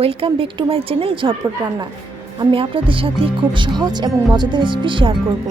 Welcome back to my channel ঝটপট রান্না। আমি আপনাদের সাথে খুব সহজ এবং মজাদার রেসিপি শেয়ার করব।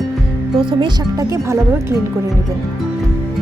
প্রথমে শাকটাকে ভালোভাবে ক্লিন করে নেবেন,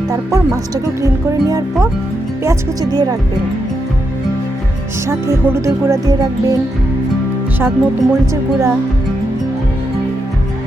তারপর মাছটাকেও ক্লিন করে নেওয়ার পর পেঁয়াজ কুচি দিয়ে রাখবেন, সাথে হলুদের গুঁড়া দিয়ে রাখবেন, স্বাদ মতো মরিচের গুঁড়া,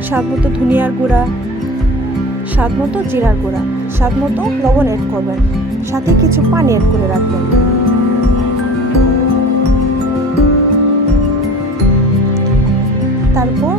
স্বাদ মতো ধনিয়ার গুঁড়া, স্বাদ মতো জিরার গুঁড়া, স্বাদ মতো লবণ অ্যাড করবেন, সাথে কিছু পানি অ্যাড করে রাখবেন। তারপর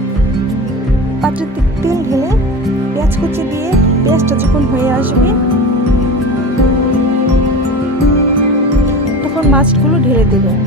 পাত্রে তেল ঢেলে পেঁয়াজ কুচি দিয়ে পেঁয়াজটা যখন হয়ে আসবে তখন মাছগুলো ঢেলে দেবেন।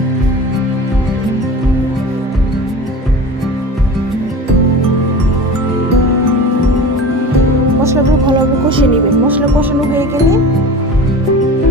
মশলাগুলো ভালোভাবে কষিয়ে নেবেন। মশলা কষানো হয়ে গেলে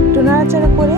একটু নাড়াচাড়া করে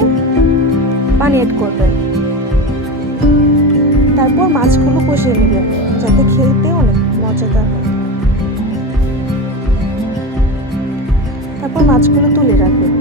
পানি অ্যাড করবেন, তারপর মাছগুলো কষিয়ে নেবেন যাতে খেতে অনেক মজাদার হয়। তারপর মাছগুলো তুলে রাখবেন।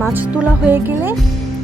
মাছ তোলা হয়ে গেলে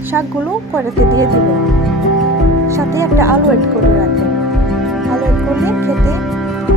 শাকগুলো কড়াইতে দিয়ে দেবেন, সাথে একটা আলু অ্যাড করে রাখবেন। আলু অ্যাড করলে খেতে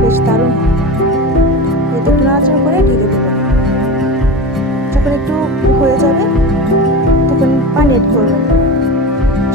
বেশ দারুণ হয়। একটু নাড়াচাড়া করে ঢেলে দেবেন। যখন একটু হয়ে যাবে তখন পানি অ্যাড করবেন,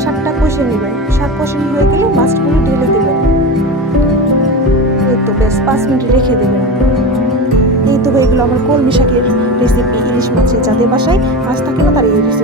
শাকটা কষিয়ে নেবেন। শাক কষানো হয়ে গেলে মাছগুলো ঢেলে দেবেন। এই তো বেশ 5 মিনিট রেখে দেবেন। এই তো হয়ে গেল আমার কলমি শাকের রেসিপি। ইলিশ মাছের, যাদের বাসায় মাছ থাকে না তারা এই রেসিপি